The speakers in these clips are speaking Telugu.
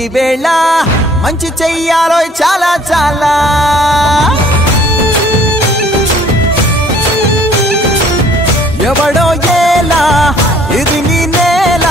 ఈ వేళ మంచి చెయ్యాలో చాలా చాలా ఎవడో ఏలా ఇది నీ నేల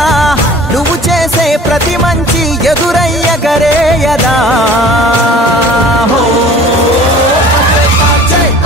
నువ్వు చేసే ప్రతి మంచి ఎదురయ్యగరేయదా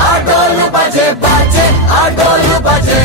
ఆటోలు బజే బజే ఆటోలు బజే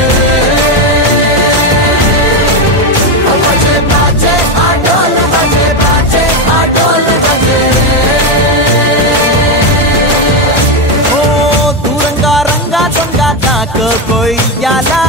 దూరంగా రంగా దొంగ నాకు కొయ్యాలా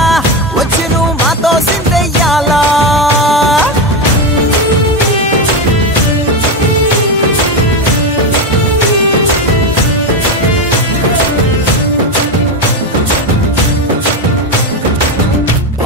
వచ్చి నువ్వు మాతో సిందెయ్యాలా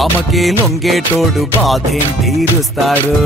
ఆమెకే లొంగేటోడు బాధేం తీరుస్తాడు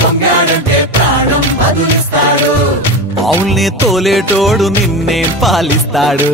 పొంగాడంటే ప్రాణం బదులిస్తాడు ఆవుల్ని తోలేటోడు నిన్నేం పాలిస్తాడు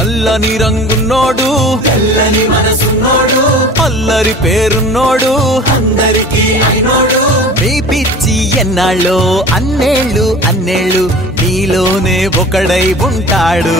అల్లని రంగున్నోడు తెల్లని మనసున్నోడు అల్లరి పేరున్నోడు అందరికీ అయినోడు మీ పిచ్చి ఎన్నాళ్ళో అన్నేళ్ళు అన్నేళ్ళు నీలోనే ఒకడై ఉంటాడు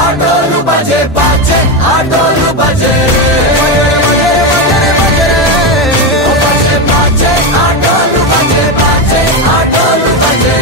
ఆటోలు బజే బజే ఆటోలు బజే ఆటోలు బజే బజే ఆటోలు బజే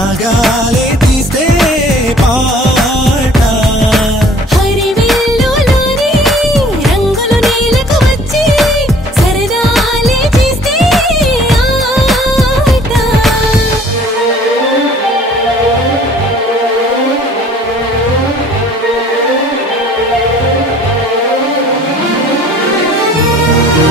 రాగాలే తీస్తే పాట హరివిల్లులోని రంగులు నేలకు వచ్చి సరదాలే చేస్తే ఆట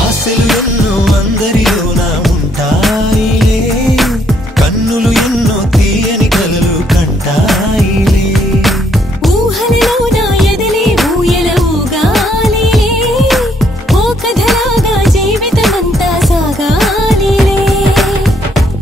ఆశలు ఎన్నో అందరిలోన ఉంటాయిలే కన్నులు ఎన్నో తీయని కలలు కంటాయిలే ఊహలలోన ఎదలే ఊయల ఊగాలిలే ఓ కథలాగా జీవితమంతా సాగాలిలే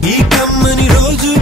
ఈ కమ్మని రోజు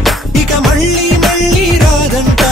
ఇక మళ్ళీ మళ్ళీ రాదంట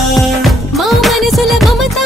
మా మనసుల మమత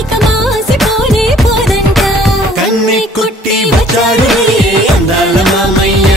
ఇక మాసిపోనే పోదంట కన్నె కొట్టి వచ్చాడులే అందాల మామయ్య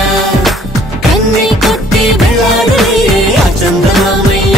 కన్నె కొట్టి వెళ్ళాడులే ఆ చందమామయ్య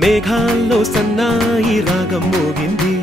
మేఘాల్లో సన్నాయి రాగం మోగింది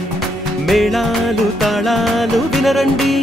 మేళాలు తాళాలు వినరండి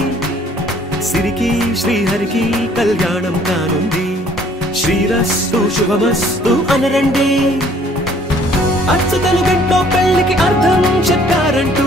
సిరికి శ్రీహరికి కళ్యాణం కానుంది శ్రీరస్తు శుభమస్తు అనరండి అచ్చతలు గంటో పెళ్లికి అర్థం చెప్పారంటూ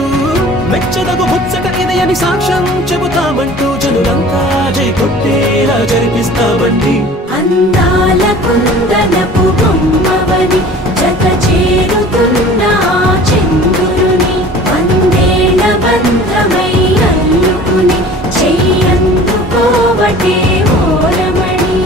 మెచ్చదగు ముచ్చట ఇది అని సాక్ష్యం చెబుతామంటూ జనులంతా జై కొట్టేలా జరిపిస్తామండి అందాల కుందనపు బొమ్మవని జత చేరుతున్న ఆ చంద్రుని వందేళ్ల బంధమై అల్లుకుని చెయ్యందుకోవటే ఓరమణి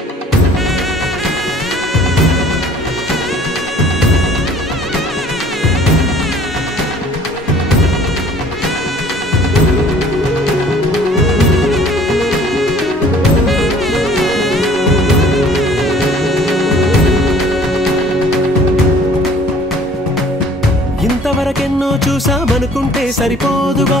ఇంతవరకెన్నో చూసామనుకుంటే సరిపోదుగా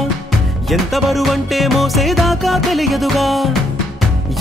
ఎంత బరువంటే మోసేదాకా తెలియదుగా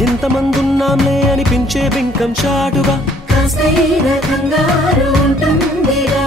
ఇంతమందున్నాంలే అనిపించే బింకం చాటుగా కాస్తైన కంగారు ఉంటుందిగా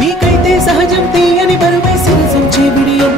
మీకైతే సహజం తీయని బరువే సిరసించే బిడియం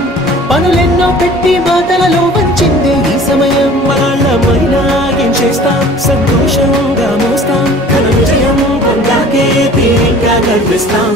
పనులెన్నో పెట్టి మాటలలో వంచిందే ఈ సమయం మనాళ్ళమైనా ఏం చేస్తాం సంతోషంగా మోస్తాం ఘన విజయం పొందాకే తీరిగ్గా కనిపిస్తాం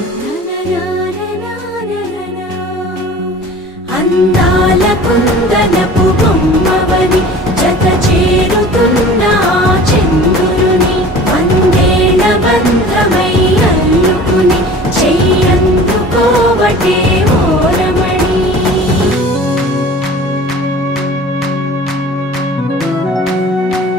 అందాల కుందనపు బొమ్మవని జత చేరుతున్న